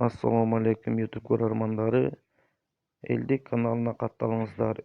Assalamu alaikum YouTube көрөрмандары. Элдик каналына катталыңыздар.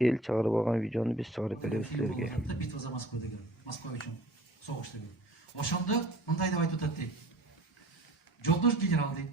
Эл чыгарып алган видеону биз чыгарып беребиз силерге. Битва за Москву деген. Москва үчүн согуш деген. Ошондо мындай деп айтып атат дейт. Жолдош генерал дейт.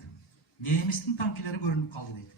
Немистин танкилери көрүнүп калды дейт.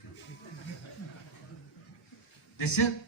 Десе,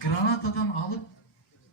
гранатадан алып,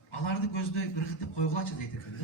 аларды көздөй ыргытып койгулачы дейт экен.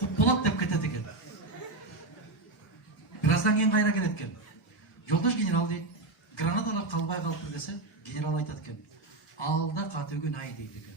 Куппулат деп кетет экен. Бираздан кийин кайра келет экен. Жолдош генерал дейт. Гранаталар калбай калыптыр десе, генерал айтат экен. Алда катөгүн ай дейт экен.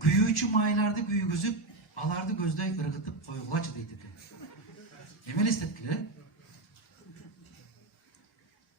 Күйүүчү майларды күйгүзүп, аларды көздөй ыргытып койгулачы дейт экен. Эме элестеткиле?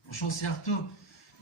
Ошол сыяктуу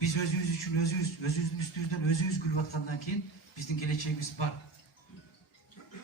биз өзүбүз үчүн өзүбүздүн үстүбүздөн өзүбүз күлүп аткандан кийин биздин келечегибиз бар.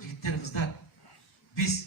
Жигиттер, кыздар, биз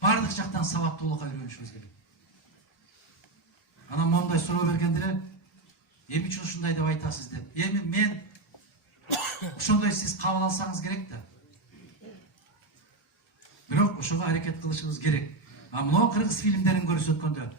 бардык жактан сабаттуулукка үйрөнүшүбүз керек. Анан моундай суроо бергенде, эмне үчүн ушундай деп айтасыз деп. Эми мен ошондой сиз кабыл алсаңыз керек да. Бирок ошого аракет кылышыбыз керек. А мына кыргыз фильмдерин көрсөткөндө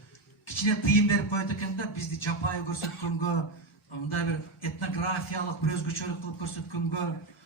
кичине тыйым берип коет экен да, бизди жапайы көрсөткөнгө, мындай бир этнографиялык бир өзгөчөлүк кылып көрсөткөнгө,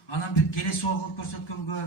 анан бир келесоо кылып көрсөткөнгө,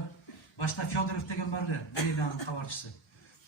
башта Федоров деген бар эле, Бериянын кабарчысы.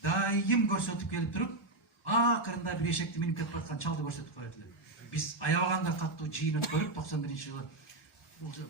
Дайым көрсөтүп келип туруп, акырында бир эшекти минип кетип аткан чалды көрсөтүп коет эле. Биз аябаганда каттуу жыйынып көрүп, 91-жылы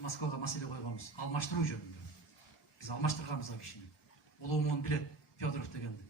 Москвага маселе койгонбуз, алмаштыруу жөнүндө. Биз алмаштырганбыз а кишини. Улуумун билет, Федоров дегенди.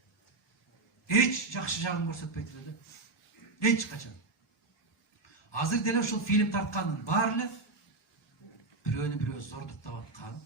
Эч жакшы жагын көрсөтпөйт эле. Эч качан. Азыр деле ушул фильм тарткандын баары эле бирөөнү бирөө зордуктап аткан.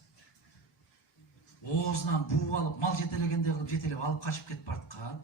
Оозунан буу алып, мал жетелегендей кылып жетелеп алып качып кетип бараткан.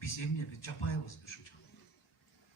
Биз эмне бир жапайыбыз ушул жак.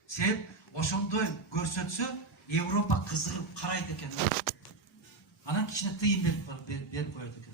Себеп ошондой көрсөтсө, Европа кызыгып карайт экен. Анан кичине тыйым берип коет экен.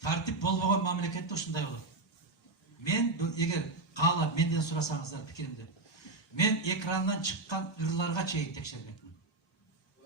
Тартип болбогон мамлекетте ушундай болот. Мен эгер каалап менден сурасаңыздар пикиримди, мен экрандан чыккан ырларга чейин текшермекмин.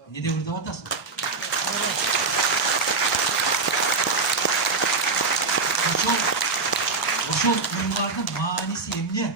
Эмне деп ырдап атасың? Ошол ырлардын мааниси эмне?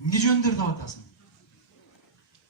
Эмне жөнүндө ырдап атасың?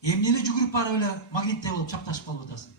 Эмне эле жүгүрүп барып эле магниттей болуп чапташып калып атасың?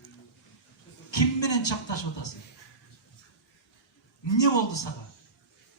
Ким менен чапташып атасың? Эмне болду сага?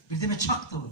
Бирдеме чактыбы?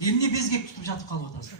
Эмне безгек тутуп жатып калып атасың?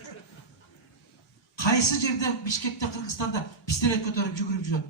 Кайсы жерде Бишкекте, Кыргызстанда пистолет көтөрүп жүгүрүп жүрөт?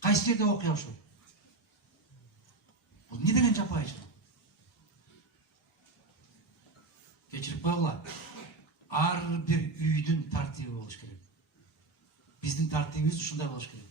Кайсы жерде окуя ошол? Бул эмне деген жапайычылык? Кечирип койгула. Ар бир үйдүн тартиби болуш керек. Биздин тартибибиз ушундай болуш керек.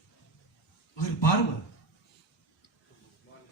Ыр барбы?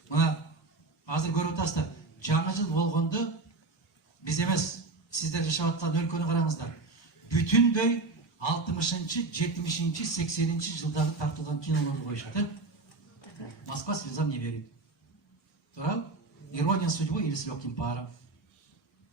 Мына азыр көрүп атасыздар, жаңы жыл болгондо биз эмес, сиздер жашап аткан өлкөнү караңыздар. Бүтүндөй 60-чы, 70-чи, 80-чи жылдагы тартылган кинолорду коюшат, Москва слезам не верит. Туурабы? Ирония судьбы или с легким паром.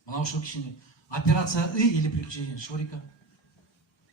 Мына ошол кишини Операция И или Приключения Шурика.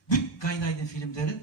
Бүт Гайдайдын фильмдери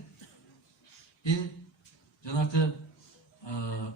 жанагы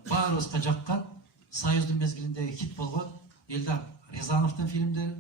баарыбызга жаккан Союздун мезгилиндеги хит болгон Элдар Рязановдун фильмдери.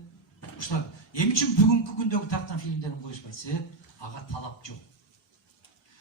Ушулар эмне үчүн бүгүнкү күндөгү тарткан фильмдерин коюшпайт? Себеп ага талап жок.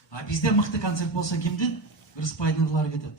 А бизде мыкты концерт болсо кимдин? Рыспайдын ырлары кетет.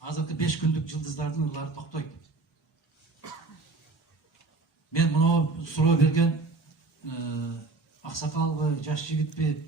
Азыркы 5 күндүк жылдыздардын ырлары токтойт. Мен мына суроо берген аксакалбы, жаш жигитпи,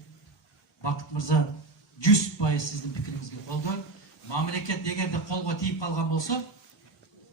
Бакыт мырза 100% сиздин пикириңизге колдойм. Мамлекет эгерде колго тийип калган болсо,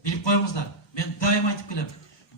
билип коюңуздар. Мен дайым айтып келем.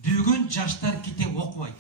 Бүгүн жаштар китеп окубайт.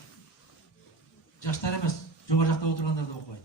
Жаштар эмес, жогору жакта отургандар да окубайт.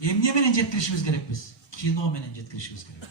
Эмне менен жеткиришибиз керек биз? Кино менен жеткиришибиз керек.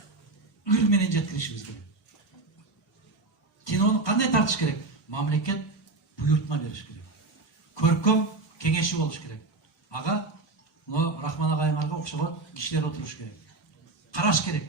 Ыр менен жеткиришибиз керек. Кинону кандай тартыш керек? Мамлекет буйртма бериш керек. Көркөм кеңеши болуш керек. Ага, мына Рахман агайыңарга окшогон кишилер отуруш керек. Караш керек.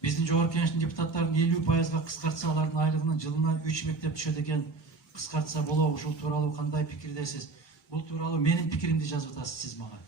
Биздин жогорку кеңештин депутаттарын 50%га кыскартса, алардын айлыгынын жылына 3 мектеп түшөт экен. Кыскартса болобу, ушул тууралуу кандай пикирдесиз? Бул тууралуу менин пикиримди жазып атасыз сиз мага.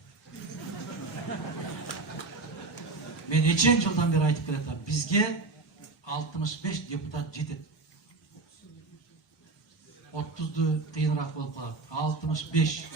Мен нечен жылдан бери айтып келатам. Бизге 65 депутат жетет. 30ду кыйыныраак болуп калат. 65.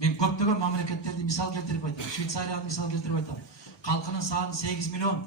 Мен көптөгөн мамлекеттерди мисал келтирип айтам. Швейцарияны мисал келтирип айтам. Калкынын саны 8 миллион,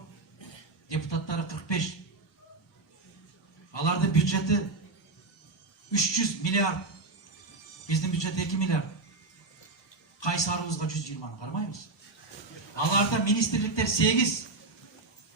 депутаттары 45. Алардын бюджети 300 миллиард. Биздин бюджет 2 миллиард. Кайсарыбызга 120-ны кармайбыз. Аларда министрликтер 8,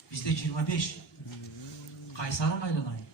бизде 25. Кайсары кайланайын.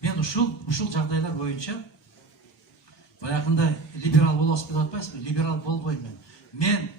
Мен ушул жагдайлар боюнча баягында либерал болосуз деп атпайсызбы? Либерал болбойм мен. Мен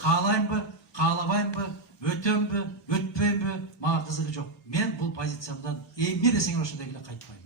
каалаймбы, каалабаймбы, өтөмбү, өтпөймбү, мага кызыгы жок. Мен бул позициямдан эмне десең ошондой эле кайтпайм.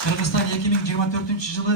Кыргызстан 2024-жылы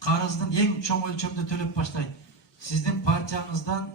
карыздын эң чоң өлчөмдө төлөп баштайт. Сиздин партияңыздан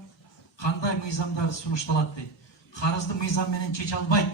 кандай мыйзамдар сунушталат дейт. Карызды мыйзам менен чече албайт.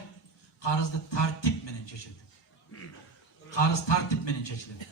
Карызды тартип менен чечет. Карыз тартип менен чечилет.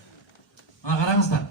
Мына караңыздар.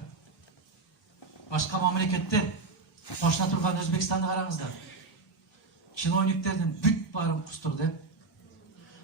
Башка мамлекетте кошуна турган Өзбекстанды караңыздар. Чиновниктердин бүт баарын кустурду.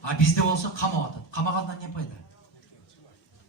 А бизде болсо камап атат. Камагандан не пайда?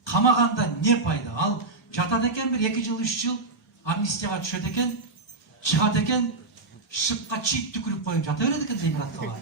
Камаганда не пайда? Ал жатат экен 1-2 жыл, 3 жыл амнистияга түшөт экен, чыгат экен, шыпка чит түкүрүп коюп жата берет экен Зеймуратовага.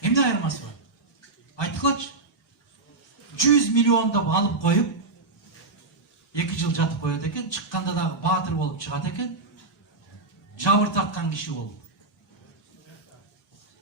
Эмне айырмасы бар? Айткылачы. 100 миллиондоп алып коюп 2 жыл жатып коет экен, чыкканда дагы баатыр болуп чыгат экен, жабыр тарткан киши болуп.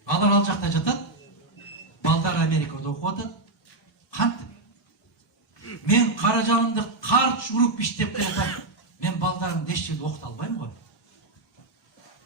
Алар ал жакта жатат, балдар Америкада окуп атат. Кантип? Мен кара жанымды карч уруп иштеп келатам. Мен балдарымды эч жерде окута албайм го.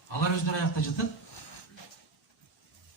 Алар өздөрү аякта жатат.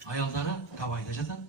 Аялдары Гавайда жатат.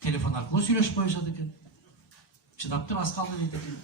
Телефон аркылуу сүйлөшүп коюшат экен. Чыдап тур, ас калды дейт экен.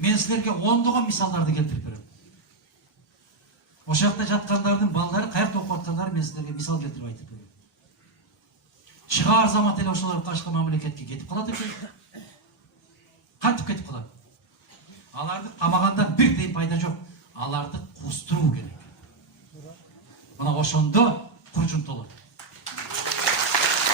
Мен силерге ондогон мисалдарды келтирип берем. Ошол жакта жаткандардын балдары, каякта окуп аткандары мен силерге мисал келтирип айтып берем. Чыгаар замат эле ошолор башка мамлекетке кетип калат экен. Кантип кетип калат? Аларды камагандан бир тыйын пайда жок. Аларды кустуруу керек. Мына ошондо куржунтолот.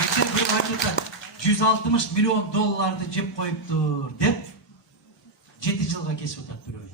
Geçen bir aylıkta 160 milyon dolardı cep koyuptur деп 7 жылга кесип атат бирөө.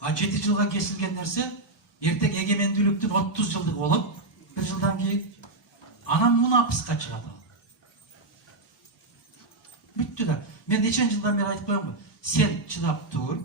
А 7 жылга кесилген нерсе эртең эгемендүүлүктүн 30 жылдыгы болот. 1 жылдан кийин анан мунапыска чыгат ал. Бүттү да. Мен нечен жылдан бери айтып коем го. Сен чыдап тур.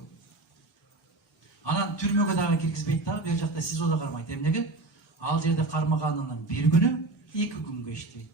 Анан түрмөгө дагы киргизбейт дагы, бер жакта СИЗОдо кармайт. Эмнеге? Ал жерде кармаганынын 1 күнү 2 күнгө иштейт.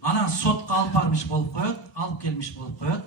Анан сотко алып бармыш болуп коет, алып келмиш болуп коет.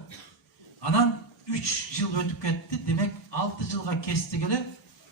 Анан 3 жыл өтүп кетти, демек 6 жылга кести келе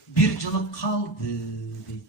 1 жылы калды дейт.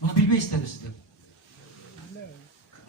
Муну билбейсиздерби сиздер?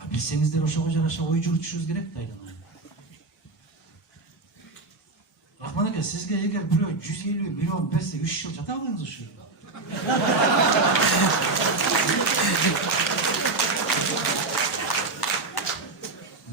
Билсеңиздер ошого жараша ой жүрүтүшүңүз керек да айламай. Рахман ака, сизге эгер бирөө 150 миллион берсе 3 жыл жата албайсыңыз ушул жерде.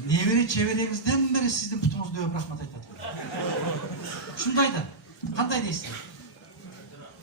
Небери чебереңизден бери сиздин путуңузду өп рахмат айтат. Ушундай да. Кандай дейсиз?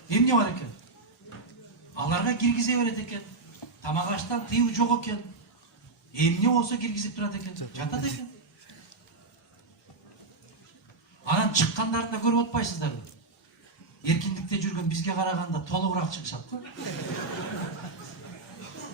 Эмне бар экен? Аларга киргизе берет экен. Тамак аштан тыюу жок экен. Эмне болсо киргизип турат экен. Жатат экен. Анан чыккандарын да көрүп атпайсыздарбы? Эркиндикте жүргөн бизге караганда толугураак чыгышат го.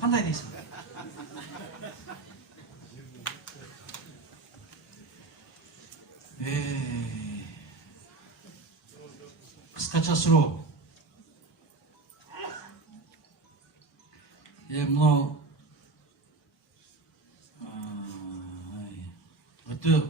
Кандай дейсиң? Кыскача суроо. Мынау өтө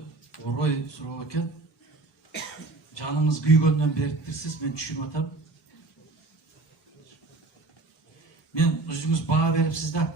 орой суроо экен. Жаныңыз күйгөндөн бериптирсиз, мен түшүнүп атам. Мен өзүңүз баа берипсиз да.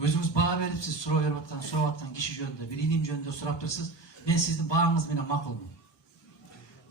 Өзүңүз баа берипсиз, сурап аткан киши жөнүндө, бир иним жөнүндө сурап турсуз. Мен сиздин бааңыз менен макулмун.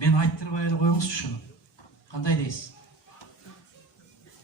Мен айттырбай эле коюңузчу шуну. Кандай дейсиз?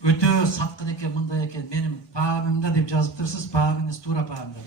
Өтө саткын экен, мындай экен. Менин паамымда деп жазып турсуз, паамыңыз туура паамда.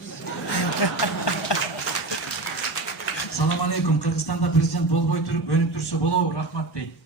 Салам алейкум. Кыргызстанда президент болбой туруп өнүп турса болобу? Рахмат дейт.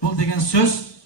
Бул деген сөз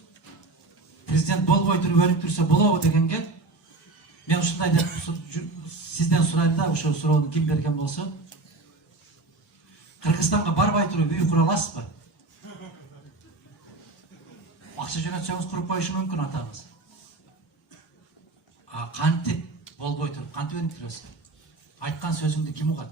президент болбой туруп өнүп турса болобу дегенге мен ушундай деп сизден сурайм да, ошол суроону ким берген болсо. Кыргызстанга барбай туруп үй кура аласызбы? Акча жөнөтсөңүз куруп коюшу мүмкүн атаңыз. Кантип болбой туруп, кантип өнүп турасыз? Айткан сөзүңдү ким угат?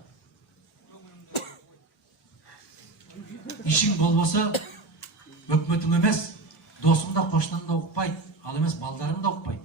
Ишиң болбосо өкмөтүң эмес, досуң да, кошунаң да укпайт, ал эмес балдарың да укпайт.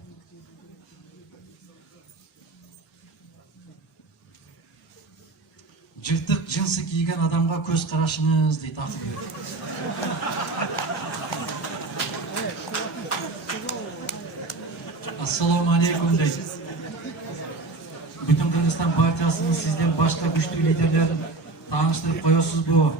Жыртык жынсы кийген адамга көз карашыңыз дейт акыл берет. Ассаламу алейкум дейт. Бүтүн Кыргызстан партиясынын сизден башка күчтүү лидерлерин тааныштырып коесузбу?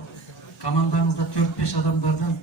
Командаңызда 4-5 адамдардан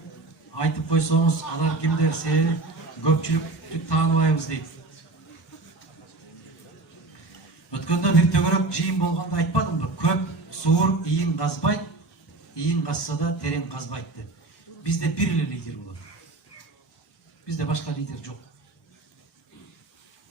айтып койсоңуз, алар кимдер, сени көпчүлүк тааныбайбыз дейт. Өткөндө бир төгөрөк жыйын болгондо айтпадымбы? Көп суур ийин казбайт, ийин казса да терең казбайт деп. Бизде бир эле лидер болот. Бизде башка лидер жок.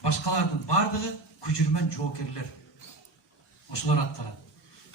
Башкалардын бардыгы күчүрмөн жоокерлер. Ошолор аткарат.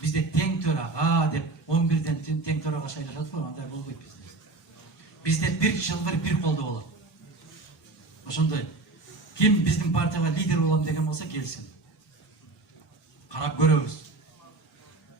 Бизде тең төрага деп 11ден тең төрага шайлашат го, андай болбойт бизде. Бизде бир чылбыр бир колдо болот. Ошондой ким биздин партияга лидер болом деген болсо келсин. Карап көрөбүз.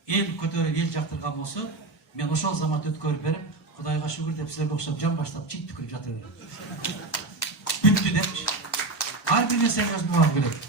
Эл көтөрүп, эл жактырган болсо, мен ошол замат өткөрүп берип, Кудайга шүгүр деп силерге окшоп жан баштап чит түкүрүп жата берем. Бүттү депчи. Ар бир нерсе өзүнө алып келет.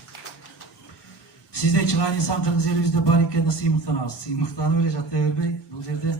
Сиздей чыгаан инсан кыргыз элибизде бар экенине сыймыктанабыз. Сыймыктанып эле жата бербей, бул жерде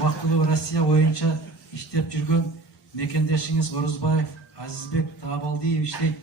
убактылуу Россия боюнча иштеп жүргөн мекендешиңиз Орузбаев, Азизбек Таабалдиев иштейт.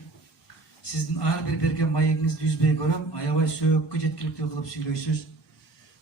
Сиздин ар бир берген маегиңизди үзбөй көрөм, аябай сөөгкө жеткиликтүү кылып сүйлөйсүз.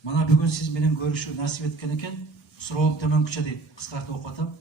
Мына бүгүн сиз менен көрүшүү насип эткен экен. Суроом төмөнкүчө дейт, кыскартып окуп атам.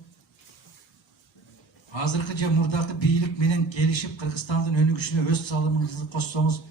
Азыркы же мурдакы бийлик менен келишип Кыргызстандын өнүгүшүнө өз салымыңызды коссоңуз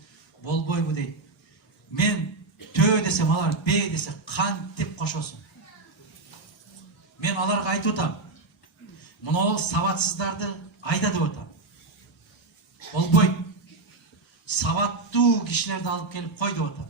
болбойбу дейт. Мен төө десем, алар бей десе кантип кошосуң? Мен аларга айтып атам. Мына сабатсыздарды айда деп атам. Болбойт. Сабаттуу кишилерди алып келип кой деп атам.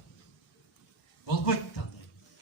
Болбойт да.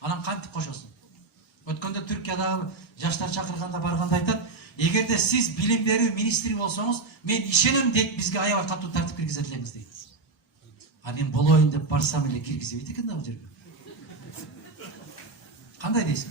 Анан кантип кошосуң? Өткөндө Түркиядагы жаштар чакырганда барганда айтат, эгерде сиз билим берүү министри болсоңуз, мен ишенем дейт, бизге аябай катуу тартип киргизе элеңиз дейт. А мен болоюн деп барсам эле киргизбейт экен да бул жерге. Кандай дейсиң?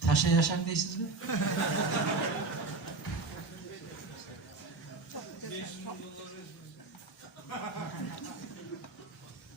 Таша яшаң дейсизби?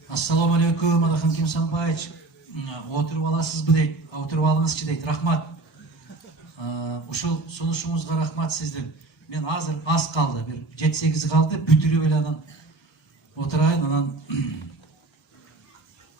Ассаламу алейкум, Адахан Кимсанбаевич. Отуруп аласызбы дейт. Отуруп алыңызчы дейт. Рахмат. Ушул сунушуңузга рахмат сиздин. Мен азыр аз калды, бир 7-8 калды, бүтүрүп эле анан отурайын, анан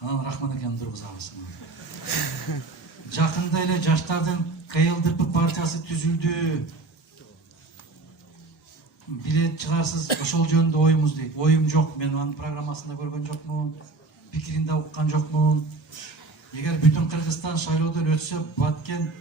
Рахман экени тургузабыз. Жакында эле жаштардын КЛДП партиясы түзүлдү. Билет чыгарсыз, ошол жөнүндө оюңуз дейт. Оюм жок, мен анын программасында көргөн жокмун, пикирин да уккан жокмун. Эгер бүтүн Кыргызстан шайлоодон өтсө, Баткен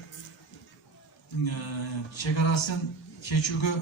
чек арасын чечүүгө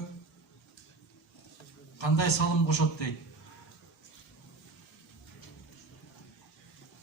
кандай салым кошот дейт.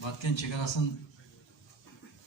Баткен чек арасын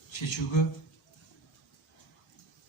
чечүүгө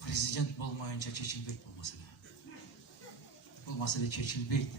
президент болмайынча чечилбейт бул маселе. Бул маселе чечилбейт.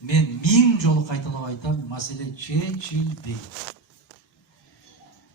Мен 1000 жолу кайталап айтам, маселе чечилбейт.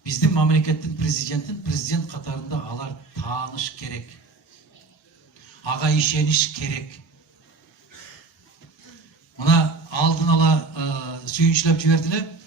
Биздин мамлекеттин президент катарында алар тааныш керек. Ага ишениш керек. Мына алдын ала сүйүнчүлөп жибердиле.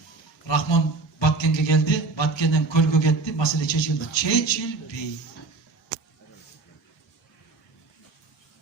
Рахмон Баткенге келди, Баткенден көлгө кетти, маселе чечилди. Чечилбейт.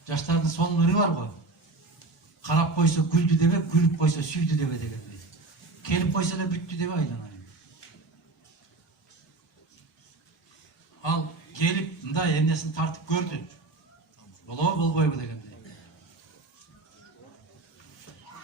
Жаштардын сонун ыры бар го. Карап койсо күлдү дебе, күлүп койсо сүйдү дебе дегендей. Келип койсо эле бүттү дебе айланайын. Ал келип мындай эмнесин тартып көрдү. Болобу болбойбу дегендей.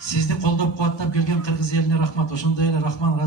Сизди колдоп кубаттап келген кыргыз элине рахмат. Ошондой эле Рахман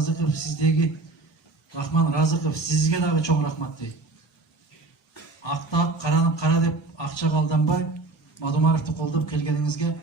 Разыков сизге дагы чоң рахмат дейт. Акты ак, караны кара деп акчага алданбай, Мадумаровду колдоп келгениңизге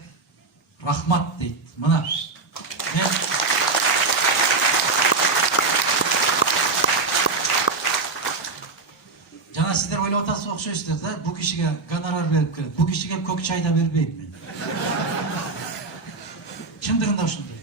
рахмат дейт. Мына жана сиздер ойлоп атасыз окшойсуздар да, бу кишиге гонорар берип келет. Бу кишиге көк чай да бербейм мен. Чындыгында ушундай.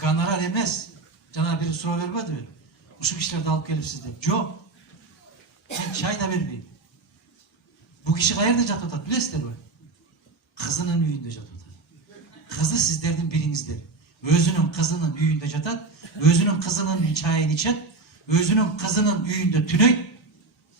Гонорар эмес. Жана бир суроо бербедиби? Ушу кишилерди алып келипсиз деп. Жок. Мен чай да бербейм. Бу киши каерде жатып атат билесиздерби? Кызынын үйүндө жатып атат. Кызы сиздердин бириңиздер. Өзүнүн кызынын үйүндө жатат, өзүнүн кызынын чайын ичет, өзүнүн кызынын үйүндө түнөйт,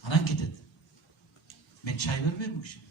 анан кетет. Мен чай бербейм бу кишиге.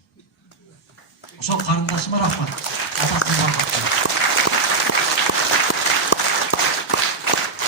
Ошол карындашыма рахмат. Атасына рахмат.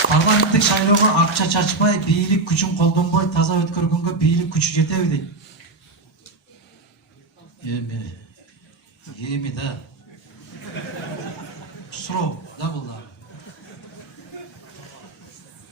Парламенттик шайлоого акча чачпай, бийлик күчүн колдонбой, таза өткөргөнгө бийлик күчү жетеби дейт. Эми да. Суроо да бул да.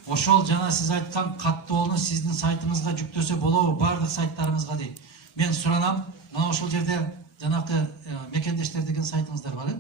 Ошол жана сиз айткан каттоолну сиздин сайтыңызга жүктөсө болобу, бардык сайттарыңызга дейт. Мен суранам, мына ошол жерде жанакы мекендештер деген сайтыңыздар бар,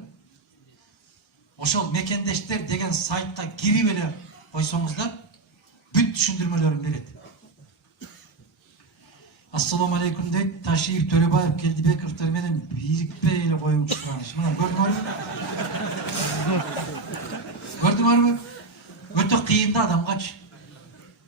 Ошол мекендештер деген сайтка кирип эле койсоңуздар, бүт түшүндүрмөлөрүн берет. Ассаламу алейкум дейт, Ташиев, Төрөбаев, Келдибековдор менен бирикпей эле коюңчу сураныш. Мына көрдүңөрбү? Өтө кыйын да адамгачы.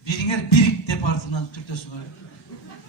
Бириңер бирик деп артынан түртөсүңөр.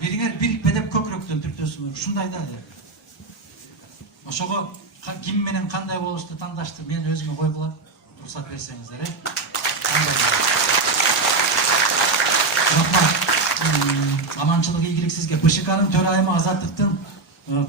Бириңер бирикпе деп көкүрөктөн түртөсүңөр. Ушундай да. Ошого ким менен кандай болушту тандашты мен өзүмө койгула. Уруксат берсеңиздер, Аманчылык, ийгилик сизге. БШКнын төрайымы Азаттыктын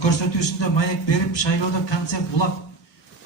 көрсөтүүсүндө маек берип, шайлоодо концерт булак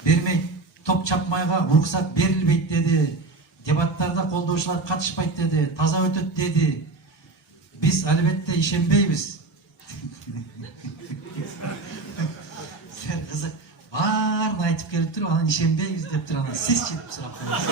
бермейт, топ чапмайга уруксат берилбейт деди. Дебаттарда колдоочулар катышпайт деди, таза өтөт деди. Биз албетте ишенбейбиз. Сен кызык баарын айтып келип туруп, анан ишенбейбиз деп туруп, анан сиз четип сурап коесуз.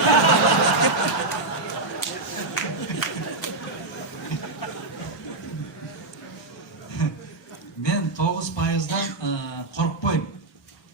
Мен 9%дан коркпойм.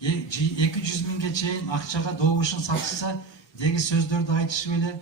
200 миңге чейин акчага добушун сатышса, деги сөздөрдү айтышып эле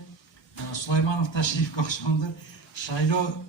Сулайманов, Ташиевге окшогондор шайлоо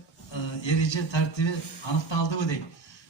эреже тартиби аныкталдыбы дейт.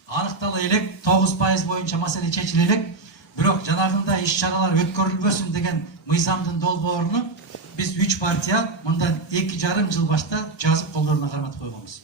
Аныктала элек, 9% боюнча маселе чечиле элек, бирок жанагындай иш-чаралар өткөрүлбөсүн деген мыйзамдын долбооруну биз 3 партия мындан 2,5 жыл башта жазып колдоруна карматып койгонбуз.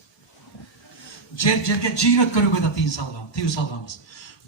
Жерге жыйын өткөрүүгө да тыйым салганбыз.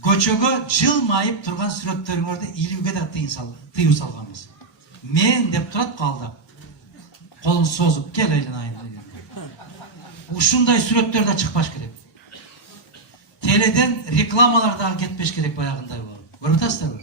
Көчөгө жылмайып турган сүрөттөрүңөрдү илүүгө да тыйым салганбыз. Мен деп турат калдап. Колун созуп кел айланайын. Ушундай сүрөттөр да чыкпаш керек. Теледен рекламалар дагы кетпеш керек баягындай болуп. Көрүп атасыздарбы?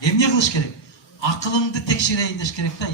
Эмне кылыш керек? Акылыңды текшерейин деш керек да,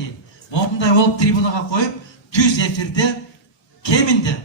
Момундай болуп трибунага коюп, түз эфирде кеминде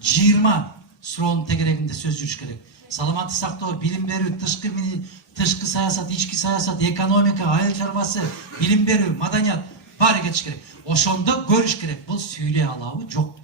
20 суроонун тегерегинде сөз жүрүш керек. Саламаттык сактоо, билим берүү, тышкы саясат, ички саясат, экономика, айыл чарбасы, билим берүү, маданият баары кетиш керек. Ошондо көрүш керек. Бул сүйлөй алабы, жокпу?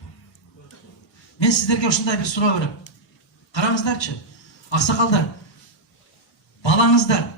Мен сиздерге ушундай бир суроо берем. Караңыздарчы. Аксакалдар, балаңыздар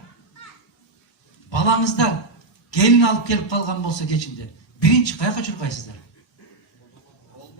келин алып келип калган болсо кечинде, биринчи каяка чуркайсыздар?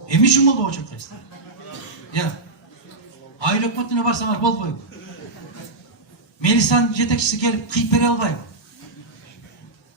Эмне үчүн болбого чуркайсыздар? Айыл өкмөтүнө барсаңар болбойбу? Милициянын жетекчиси келип кыйып бере албайбы?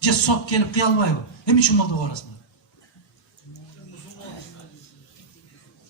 Же сот келип кыя албайбы? Эмне үчүн болбого барасыңар?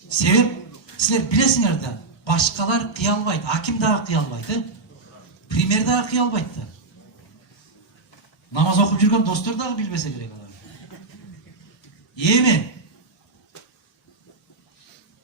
Себеп, силер билесиңер да, башкалар кыя албайт, аким дагы кыя албайт, премьер дагы кыя албайт да. Намаз окуп жүргөн достор дагы билбесе керек алар. Эми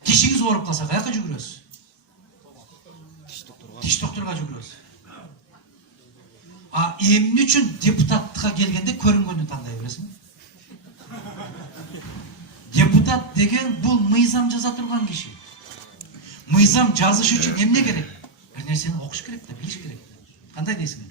тишиңиз ооруп калса каяка жүгүрөсүз? Тиш докторго жүгүрөсүз. Эмне үчүн депутаттыкка келгенде көрүнгөнү тандай бересиң? Депутат деген бул мыйзам жаза турган киши. мыйзам жазыш үчүн эмне керек? Бир нерсени окуш керек да, билиш керек. Кандай дейсиң?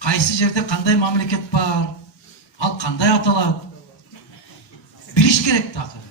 Кайсы жерде кандай мамлекет бар? Ал кандай аталат? Билиш керек да акыры.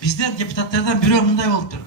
Бизде депутаттардан бирөө мындай болуптур.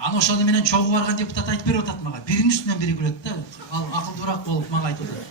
Аны ошону менен чогуу барган депутат айтып берип атат мага. Биринин үстүнөн бири күлөт да. Ал акылдуураак болуп мага айтып атат.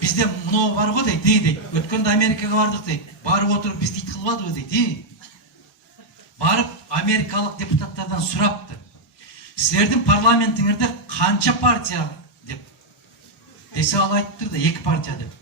Бизде мынау бар го дейт. Өткөндө Америкага бардык дейт. Барып отуруп бизди ит кылбадыбы дейт. Барып америкалык депутаттардан сураптыр. Силердин парламентиңерде канча партия деп. Десе ал айтыптыр да 2 партия деп.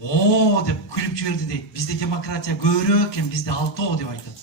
О деп күлүп жиберди дейт. Бизде демократия көбүрөөк экен, бизде 6 деп айтат.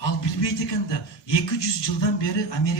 Ал билбейт экен да 200 жылдан бери Америка